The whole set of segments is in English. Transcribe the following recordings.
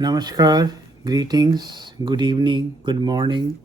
Namaskar, greetings, good evening, good morning,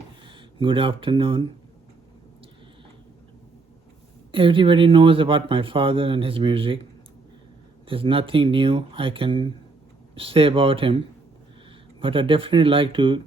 good afternoon. Everybody knows about my father and his music. There's nothing new I can say about him, but I definitely like to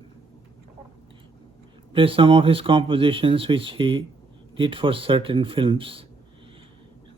play some of his compositions which he did for certain films.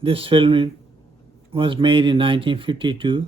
This film was made in 1952.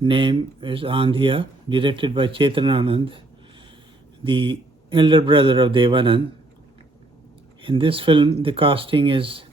Name is Andhya, directed by Chetananand, the elder brother of Devanand. In this film, the casting is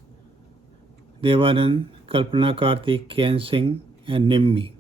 Devanand, Kalpana Karthik, Kian Singh, and Nimmi.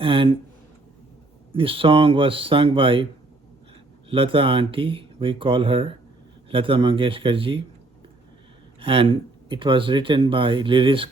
And this song was sung by Lata Auntie, we call her Lata Mangeshkar ji, and it was written by lyrics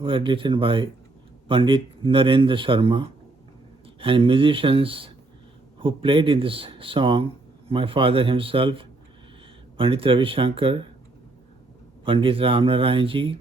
were written by Pandit Narendra Sharma, and musicians who played in this song, my father himself, Pandit Ravi Shankar, Pandit Ramnarayan ji,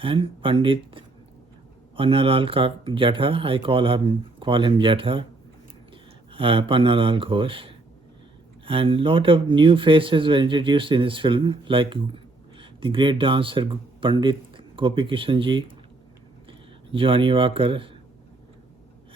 and Pandit Pannalal Jatha, I call him Jatha, Pannalal Ghosh. And lot of new faces were introduced in this film, like the great dancer Pandit Gopi Kishan ji, Johnny Walker,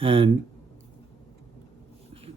and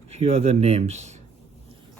few other names.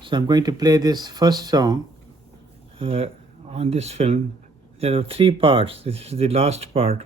So I'm going to play this first song on this film. There are 3 parts. This is the last part.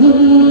He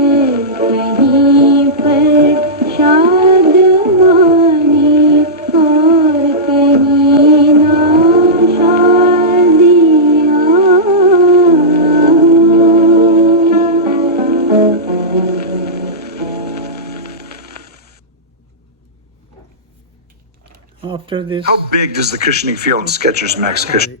After this, How big does the cushioning feel in Skechers Max Cushion?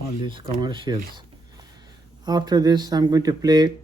all these commercials. After this, I'm going to play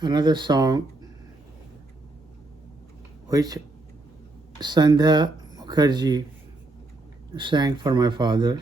another song which Sandhya Mukherjee sang for my father,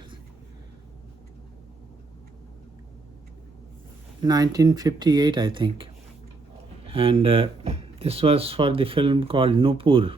1958, I think. And this was for the film called Nupur.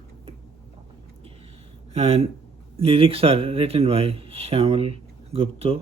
And lyrics are written by Shyamal Gupta.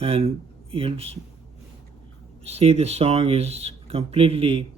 And you'll see the song is completely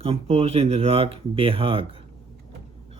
composed in the rag Behag.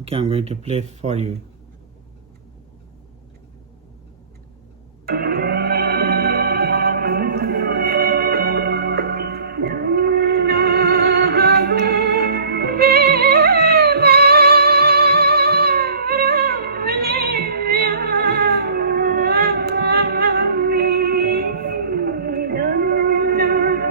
Okay, I'm going to play it for you.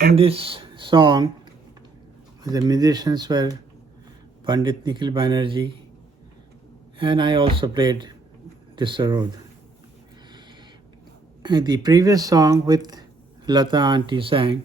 In this song, the musicians were Pandit Nikhil Banerjee, and I also played the Sarode. And the previous song with Lata Auntie sang,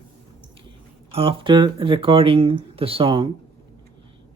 after recording the song,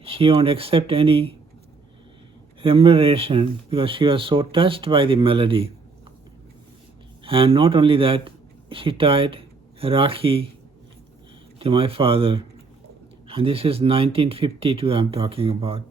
she won't accept any remuneration because she was so touched by the melody. And not only that, she tied Rakhi to my father, and this is 1952 I'm talking about.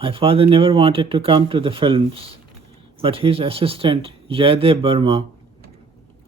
My father never wanted to come to the films, but his assistant Jaydev Burma,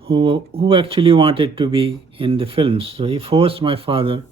who actually wanted to be in the films, so he forced my father.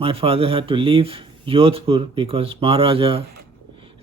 My father had to leave Jodhpur because Maharaja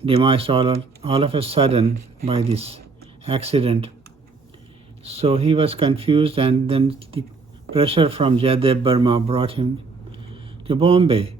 demised all of a sudden by this accident. So he was confused, and then the pressure from Jaidev Burma brought him to Bombay,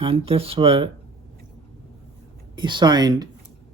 and that's where he signed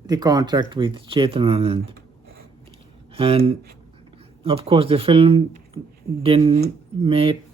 the contract with Chetananand. And of course, the film didn't make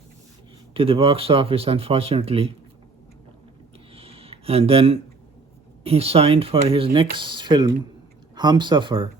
to the box office, unfortunately. And then he signed for his next film, Humsafar.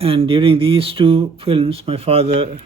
And during these two films, my father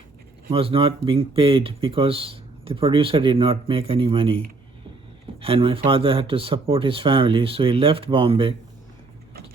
was not being paid because the producer did not make any money. And my father had to support his family, so he left Bombay.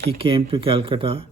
He came to Calcutta.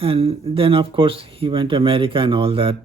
And then, of course, he went to America and all that.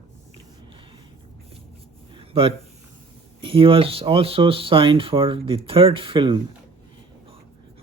But he was also signed for the third film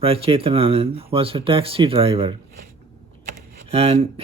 by Chetananand, was a taxi driver. And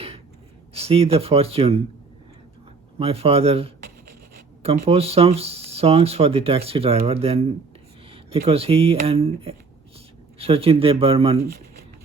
see the fortune. My father composed some songs for the taxi driver, then because he and Sachin Dev Burman,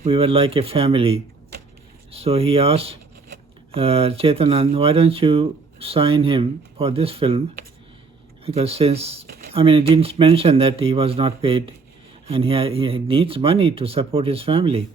we were like a family. So he asked Chetanand, why don't you sign him for this film? Because he didn't mention that he was not paid and he needs money to support his family.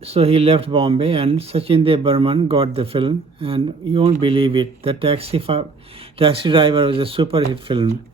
So he left Bombay and Sachin Dev Burman got the film, and you won't believe it, the Taxi Driver was a super hit film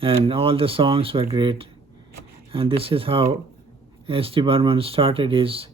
and all the songs were great. And this is how S.D. Burman started his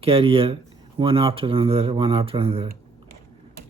career, one after another.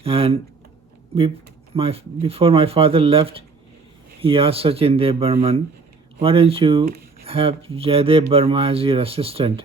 And before my father left, he asked Sachin Dev Burman, why don't you have Jaidev Burma as your assistant?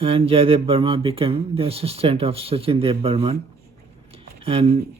And Jaidev Burma became the assistant of Sachin Dev Burman. And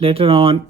later on,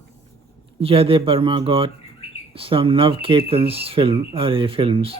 Jaidev Burma got some Nav Ketan's films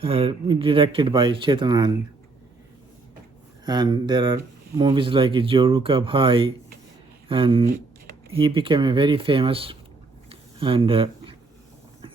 directed by Chetananand. And there are movies like Joru Ka Bhai, and he became a very famous and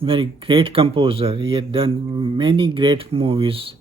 very great composer. He had done many great movies,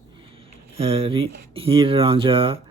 Heer Ranja,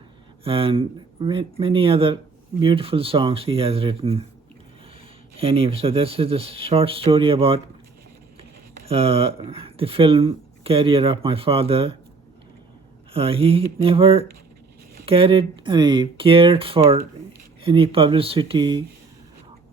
and many other beautiful songs he has written. Anyway, so this is the short story about the film career of my father. He never cared for any publicity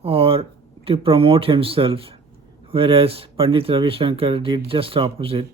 or to promote himself, whereas Pandit Ravi Shankar did just opposite.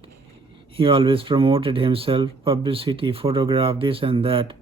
He always promoted himself, publicity, photograph, this and that.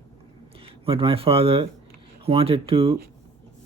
But my father wanted to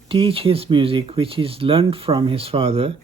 teach his music, which he's learned from his father,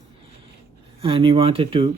and he wanted to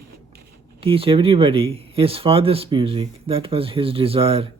teach everybody his father's music. That was his desire.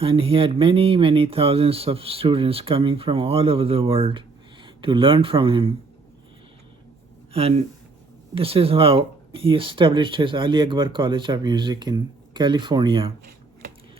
And he had many, many thousands of students coming from all over the world to learn from him. And this is how he established his Ali Akbar College of Music in California.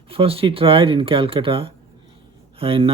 First he tried in Calcutta in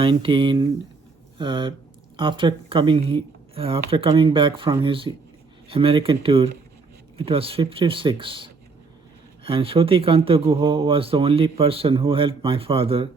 after coming back from his American tour. It was 56. And Shoti Kanto Guho was the only person who helped my father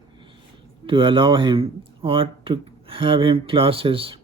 to allow him or to have him classes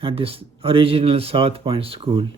at this original South Point school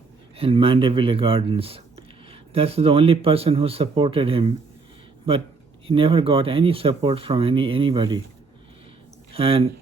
in Mandeville Gardens. That's the only person who supported him, but he never got any support from anybody. And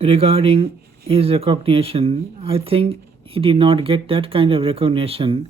regarding his recognition, I think he did not get that kind of recognition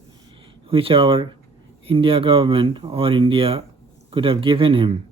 which our India government or India could have given him.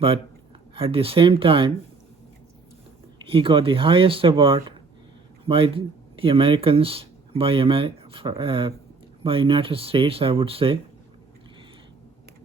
But at the same time, he got the highest award by the Americans, by United States, I would say,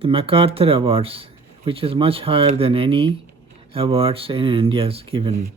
the MacArthur Awards, which is much higher than any awards in India is given.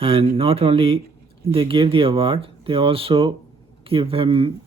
And not only they gave the award, they also give him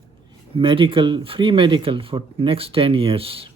free medical for next 10 years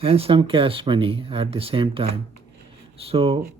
and some cash money at the same time. So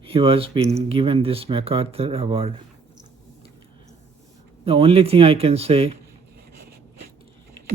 he was been given this MacArthur Award. The only thing I can say,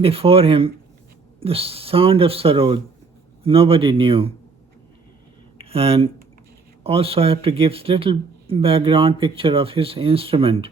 before him, the sound of Sarode nobody knew. And also I have to give little background picture of his instrument.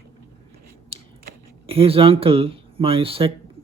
His uncle, my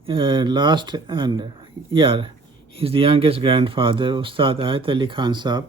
last, and yeah, he's the youngest grandfather, Ustad Aashish Khan Sahab,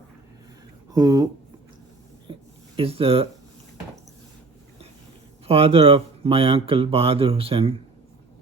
who is the father of my uncle Bahadur Hussain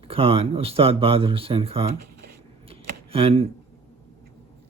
Khan, Ustad Bahadur Hussain Khan. And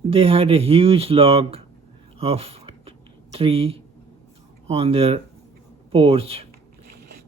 they had a huge log of tree on their porch,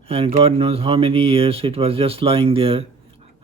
and God knows how many years it was just lying there,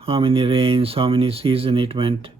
how many rains, how many seasons it went,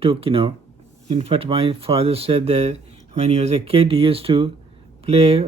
took, In fact, my father said that when he was a kid, he used to play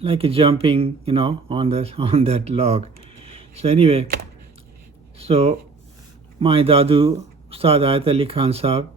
like a jumping, on that log. So anyway, so my Dadu, Ustad Aashish Khan Sahab,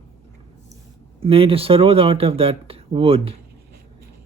made a sarod out of that wood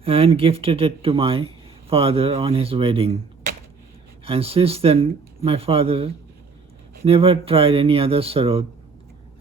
and gifted it to my father on his wedding. And since then, my father never tried any other sarod,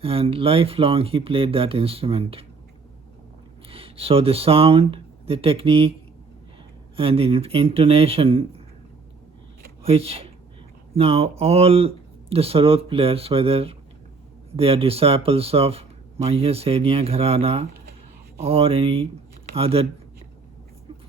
and lifelong he played that instrument. So the sound, the technique, and the intonation, which now all the sarod players, whether they are disciples of Maya Seniya Gharana or any other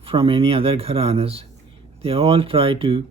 from any other gharanas, they all try to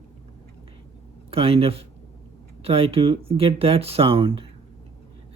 get that sound.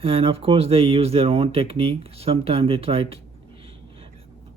And of course they use their own technique. Sometimes they try to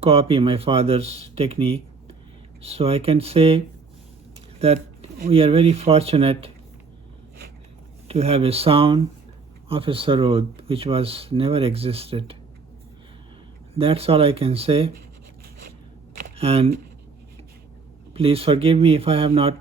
copy my father's technique. So I can say that we are very fortunate to have a sound of a sarod which was never existed. That's all I can say. And please forgive me if I have not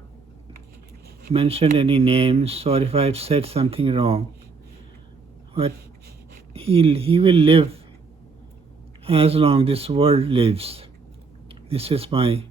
mentioned any names or if I have said something wrong. But he will live as long this world lives. This is my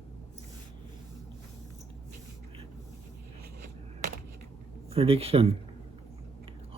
prediction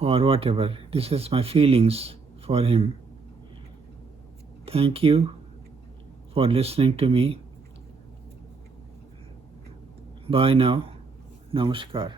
or whatever. This is my feelings for him. Thank you for listening to me. Bye now. Namaskar.